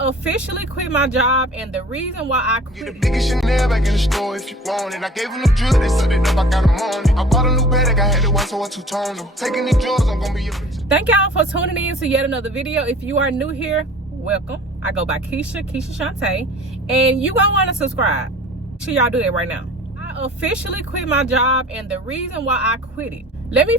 officially quit my job, and the reason why I quit Get the biggest Chanel back in the store if you want it. I gave them the drill, they sucked it up, I got them on it. I bought a new bag, I had the one so I two-tone them. Taking these drugs, I'm gonna be your bitch. Thank y'all for tuning in to yet another video. If you are new here, welcome. I go by Keisha Shantae, and you gonna want to subscribe. Should y'all do that right now? I officially quit my job, and the reason why I quit it. Let me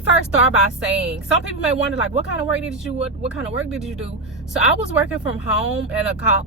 first start by saying, some people may wonder, like, what kind of work did you do? What kind of work did you do? So I was working from home at a call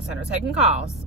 center, taking calls.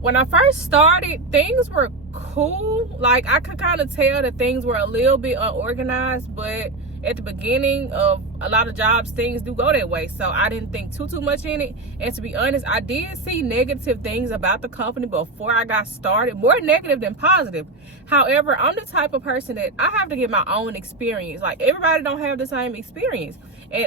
When I first started, things were cool. Like, I could kind of tell that things were a little bit unorganized, but at the beginning of a lot of jobs, things do go that way. So I didn't think too much in it. And to be honest, I did see negative things about the company before I got started, more negative than positive. However, I'm the type of person that I have to get my own experience. Like, everybody don't have the same experience. And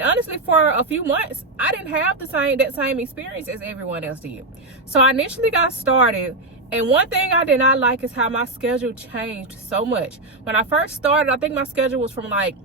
honestly, for a few months, I didn't have that same experience as everyone else did. So I initially got started, and one thing I did not like is how my schedule changed so much. When I first started, I think my schedule was from like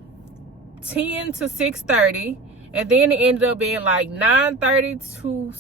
10 to 6:30, and then it ended up being like 9:30 to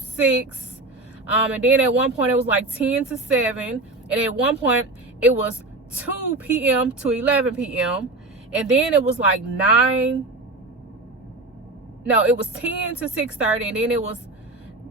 6, and then at one point it was like 10 to 7, and at one point it was 2 p.m. to 11 p.m., and then it was like it was 10 to 6:30, and then it was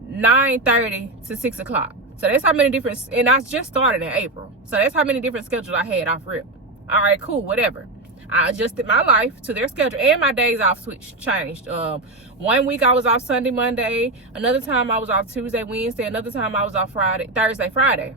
9:30 to 6 o'clock. So that's how many different, and I just started in April, so that's how many different schedules I had off rip. All right, cool, whatever. I adjusted my life to their schedule, and my days off changed. 1 week I was off Sunday, Monday. Another time I was off Tuesday, Wednesday. Another time I was off Thursday, Friday.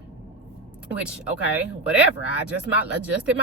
Which, okay, whatever. I adjusted my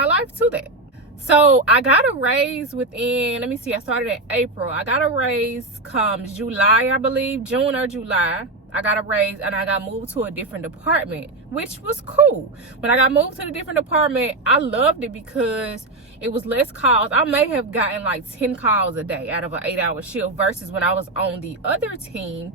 life to that. So I got a raise within, let me see, I started in April. I got a raise come July, I believe, June or July. I got a raise, and I got moved to a different department, which was cool. When I got moved to the different department, I loved it because it was less calls. I may have gotten like 10 calls a day out of an 8-hour shift, versus when I was on the other team,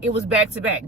it was back to back.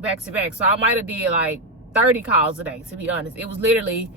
So I might have did like 30 calls a day, to be honest. It was literally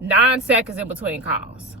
9 seconds in between calls.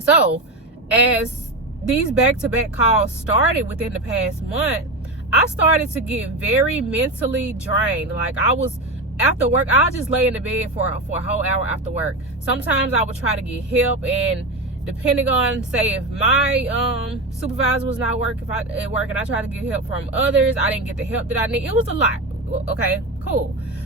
So as these back-to-back calls started within the past month, I started to get very mentally drained. Like, I was, after work, I'll just lay in the bed for a whole hour after work. Sometimes I would try to get help, and depending on, say, if my supervisor was not at work and I tried to get help from others, I didn't get the help that I need. It was a lot. Okay, cool.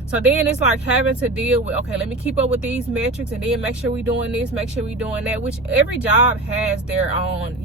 So then it's like having to deal with, okay, let me keep up with these metrics, and then make sure we doing this, make sure we doing that, which every job has their own,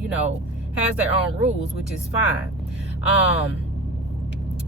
has their own rules, which is fine.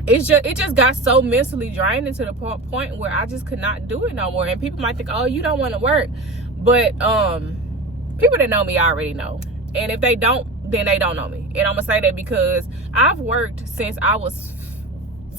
It just got so mentally draining to the point where I just could not do it no more. And people might think, oh, you don't want to work, but people that know me already know, and if they don't, then they don't know me. And I'm gonna say that because I've worked since I was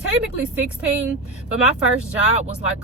technically 16, but my first job was like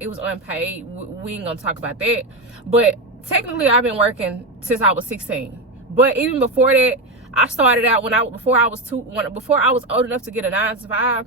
it was unpaid. We ain't gonna talk about that, but technically I've been working since I was 16. But even before that, I started out before I was old enough to get a 9-to-5.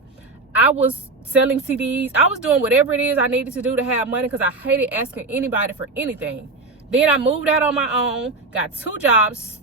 I was selling CDs. I was doing whatever it is I needed to do to have money, because I hated asking anybody for anything. Then I moved out on my own, got 2 jobs.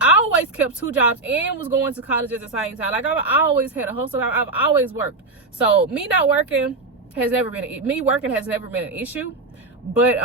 I always kept 2 jobs and was going to college at the same time. Like, I always had a hustle. I've always worked. So me working has never been an issue. But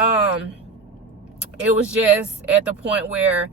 it was just at the point where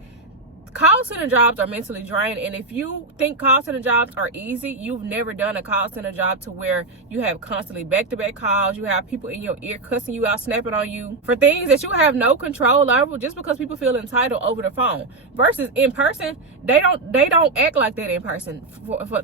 call center jobs are mentally draining, and if you think call center jobs are easy, you've never done a call center job to where you have constantly back-to-back calls, you have people in your ear cussing you out, snapping on you for things that you have no control over, just because people feel entitled over the phone. Versus in person, they don't act like that in person.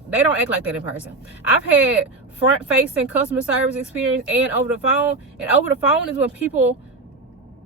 They don't act like that in person. I've had front-facing customer service experience and over the phone, and over the phone is when people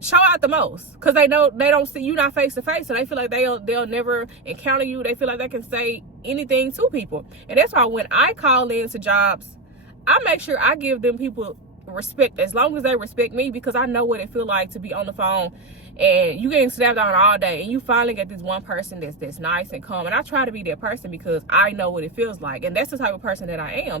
show out the most, because they know they don't see you, not face to face, so they feel like they'll never encounter you. They feel like they can say anything to people, and that's why when I call into jobs, I make sure I give them people respect, as long as they respect me, because I know what it feel like to be on the phone and you getting snapped on all day, and you finally get this one person that's nice and calm. And I try to be that person because I know what it feels like, and that's the type of person that I am,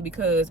because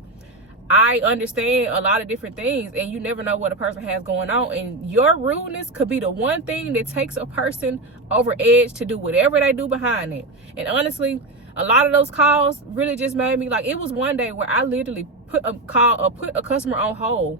I understand a lot of different things, and you never know what a person has going on, and your rudeness could be the one thing that takes a person over edge to do whatever they do behind it. And honestly, a lot of those calls really just made me, like, it was one day where I literally put a customer on hold,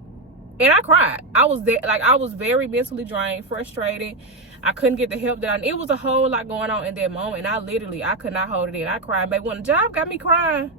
and I cried. I was there, like, I was very mentally drained, frustrated. I couldn't get the help that it was a whole lot going on in that moment, and I could not hold it in. I cried, baby. When the job got me crying,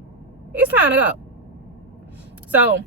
it's time to go. So,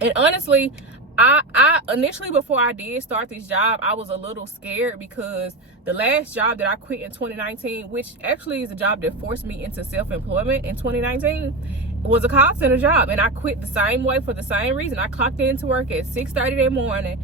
and honestly, I initially, before I did start this job, I was a little scared because the last job that I quit in 2019, which actually is a job that forced me into self-employment in 2019, was a call center job. And I quit the same way for the same reason. I clocked into work at 6:30 that morning,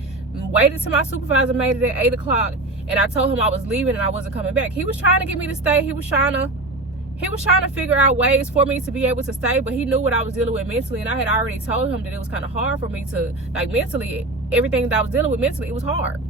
waited till my supervisor made it at 8 o'clock, and I told him I was leaving and I wasn't coming back. He was trying to get me to stay. He was trying to figure out ways for me to be able to stay, but he knew what I was dealing with mentally, and I had already told him that it was kind of hard for me to, like, mentally, everything that I was dealing with mentally, it was hard.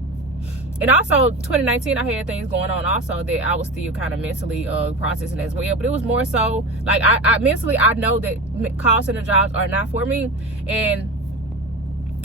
And also 2019, I had things going on also that I was still kind of mentally processing as well, but it was more so like I mentally, I know that call center jobs are not for me, and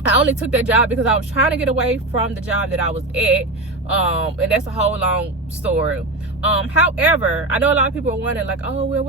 I only took that job because I was trying to get away from the job that I was at, and that's a whole long story. However, I know a lot of people are wondering, like, oh, well,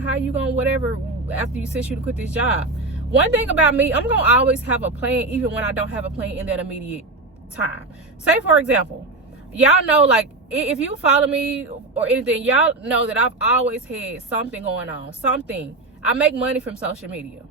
how you gonna whatever after you said you to quit this job. One thing about me, I'm gonna always have a plan, even when I don't have a plan in that immediate time. Say, for example, y'all know, like, if you follow me or anything, y'all know that I've always had something going on. I make money from social media.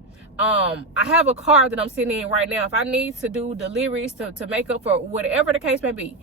I have a car that I'm sitting in right now. If I need to do deliveries to make up for whatever the case may be,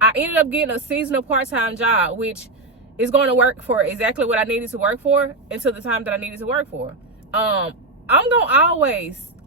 I ended up getting a seasonal part-time job, which is going to work for exactly what I needed to work for until the time that I needed to work for. I'm going to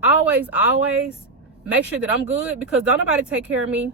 always make sure that I'm good, because don't nobody take care of me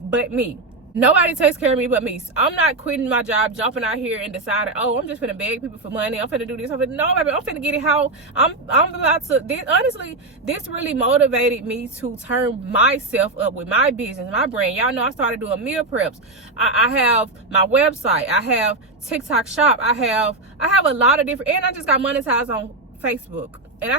but me. Nobody takes care of me but me. So I'm not quitting my job, jumping out here and deciding, oh, I'm just finna beg people for money. I'm finna do this. No, baby, I'm finna get it how I'm about to. Honestly, this really motivated me to turn myself up with my business, my brand. Y'all know I started doing meal preps. I have my website. I have TikTok shop. I have a lot of different, and I just got monetized on Facebook. And I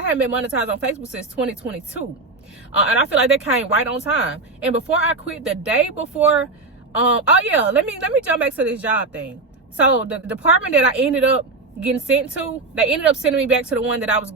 haven't been monetized on Facebook since 2022. And I feel like that came right on time. And before I quit, the day before, oh yeah, let me jump back to this job thing. So the department that I ended up getting sent to, they ended up sending me back to the one that was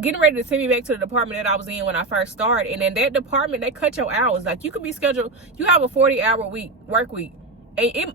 getting ready to send me back to the department that I was in when I first started. And in that department, they cut your hours. Like, you could be scheduled, you have a 40-hour work week, and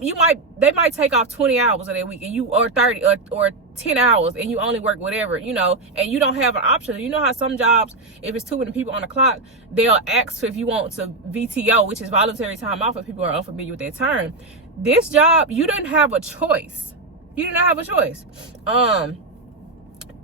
they might take off 20 hours of that week, and you, or 30 or 10 hours, and you only work whatever, and you don't have an option. You know how some jobs, if it's too many people on the clock, they'll ask if you want to VTO, which is voluntary time off, if people are unfamiliar with that term. This job, you didn't have a choice. You did not have a choice.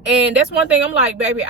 And that's one thing I'm like, baby,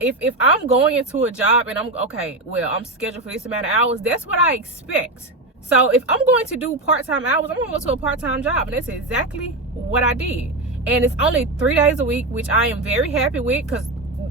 if I'm going into a job and I'm scheduled for this amount of hours, that's what I expect. So if I'm going to do part-time hours, I'm going to go to a part-time job. And that's exactly what I did. And it's only 3 days a week, which I am very happy with, because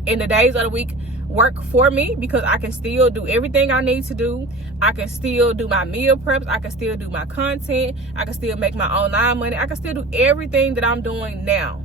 in the days of the week work for me, because I can still do everything I need to do. I can still do my meal preps. I can still do my content. I can still make my online money. I can still do everything that I'm doing now.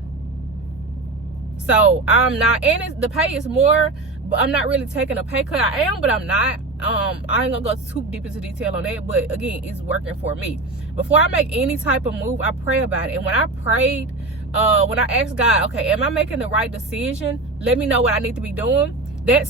So I'm not, and the pay is more, but I'm not really taking a pay cut. I am, but I'm not. I ain't gonna go too deep into detail on that, but again, it's working for me. Before I make any type of move, I pray about it. And when I prayed, when I asked God, okay, am I making the right decision? Let me know what I need to be doing. That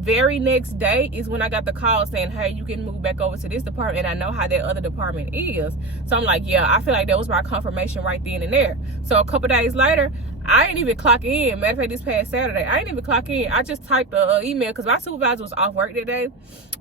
very next day is when I got the call saying, hey, you can move back over to this department, and I know how that other department is. So I'm like, yeah, I feel like that was my confirmation right then and there. So a couple days later, I didn't even clock in. Matter of fact, this past Saturday, I didn't even clock in. I just typed an email, because my supervisor was off work that day.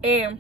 And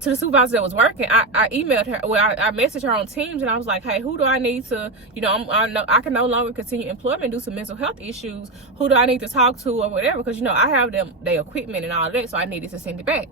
to the supervisor that was working, I emailed her. Well, I messaged her on Teams, and I was like, hey, who do I need to, I can no longer continue employment due to mental health issues. Who do I need to talk to or whatever? Because, I have their equipment and all that, so I needed to send it back.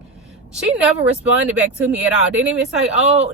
She never responded back to me at all. Didn't even say, oh,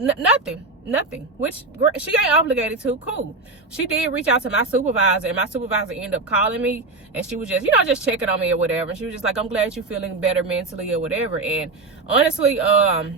nothing, which she ain't obligated to. Cool. She did reach out to my supervisor, and my supervisor ended up calling me, and she was just, just checking on me or whatever. And she was just like, I'm glad you're feeling better mentally or whatever. And honestly, I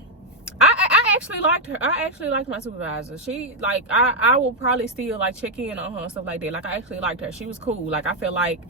actually liked her. I actually liked my supervisor. She, like, I will probably still, like, check in on her and stuff like that. Like, I actually liked her. She was cool. Like, I feel like,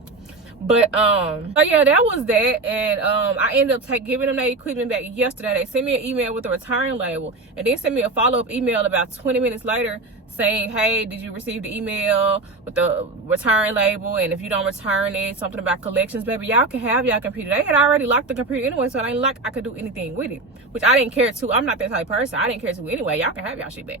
But so yeah, that was that. And I ended up giving them their equipment back yesterday. They sent me an email with a return label, and then sent me a follow-up email about 20 minutes later saying, hey, did you receive the email with the return label? And if you don't return it, something about collections, baby, y'all can have y'all computer. They had already locked the computer anyway, so it ain't like I could do anything with it, which I didn't care to. I'm not that type of person. I didn't care to anyway. Y'all can have y'all shit back.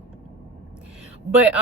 But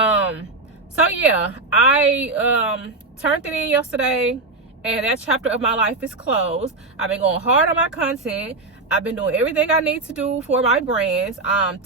so yeah, I turned it in yesterday, and that chapter of my life is closed. I've been going hard on my content. I've been doing everything I need to do for my brands. I'm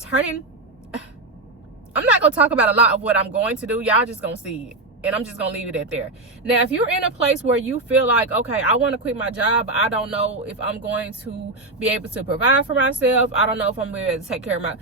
not gonna talk about a lot of what I'm going to do. Y'all just gonna see it, and I'm just gonna leave it at there. Now, if you're in a place where you feel like, okay, I want to quit my job, I don't know if I'm going to be able to provide for myself, I don't know if I'm going to be able to take care of my,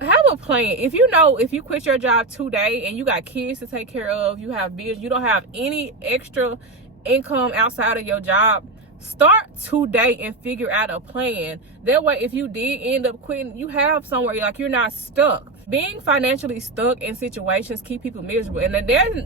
have a plan. If you know, if you quit your job today and you got kids to take care of, you have bills, you don't have any extra income outside of your job, start today and figure out a plan. That way, if you did end up quitting, you have somewhere, like, you're not stuck. Being financially stuck in situations keep people miserable, and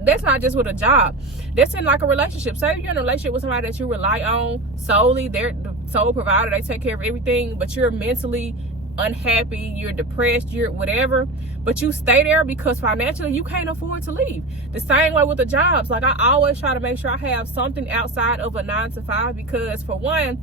that's not just with a job. That's in like a relationship. Say you're in a relationship with somebody that you rely on solely, they're the sole provider, they take care of everything, but you're mentally unhappy, you're depressed, you're whatever, but you stay there because financially you can't afford to leave. The same way with the jobs. Like, I always try to make sure I have something outside of a 9-to-5, because for one,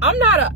I'm not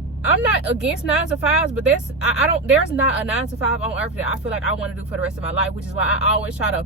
against 9-to-5s, but there's not a 9-to-5 on earth that I feel like I want to do for the rest of my life, which is why I always try to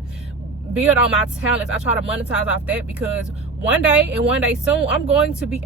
build on my talents. I try to monetize off that, because one day soon, I'm going to be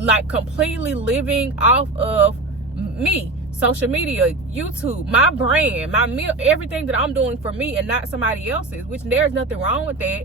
like completely living off of me, social media, YouTube, my brand, everything that I'm doing for me and not somebody else's, which there's nothing wrong with that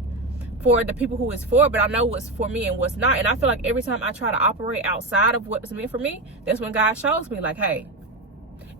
for the people who it's for, but I know what's for me and what's not. And I feel like every time I try to operate outside of what's meant for me, that's when God shows me, like, hey.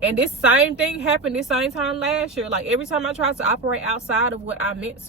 And this same thing happened this same time last year. Like, every time I try to operate outside of what I meant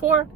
for,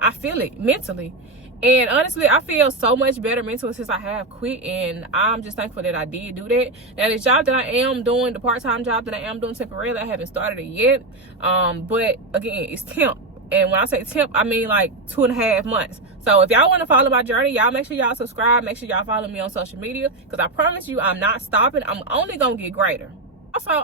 I feel it mentally. And honestly, I feel so much better mentally since I have quit, and I'm just thankful that I did do that. Now, the job that I am doing, the part-time job that I am doing temporarily, I haven't started it yet. But again, it's temp. And when I say temp, I mean like 2.5 months. So if y'all want to follow my journey, y'all make sure y'all subscribe. Make sure y'all follow me on social media, because I promise you, I'm not stopping. I'm only going to get greater. Also,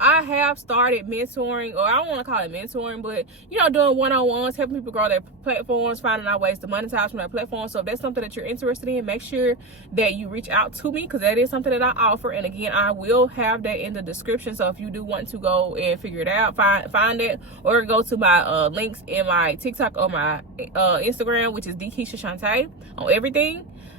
I have started mentoring, or I don't want to call it mentoring, but, you know, doing one-on-ones, helping people grow their platforms, finding out ways to monetize from their platforms. So if that's something that you're interested in, make sure that you reach out to me, because that is something that I offer. And again, I will have that in the description. So if you do want to go and figure it out, find it, or go to my links in my TikTok or my Instagram, which is Keisha Shantae on everything.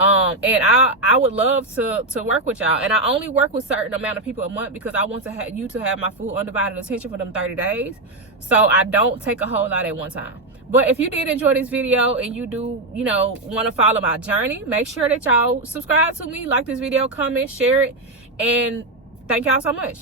And I would love to work with y'all. And I only work with a certain amount of people a month, because I want you to have my full undivided attention for them 30 days. So I don't take a whole lot at one time. But if you did enjoy this video and you do, you know, want to follow my journey, make sure that y'all subscribe to me, like this video, comment, share it, and thank y'all so much.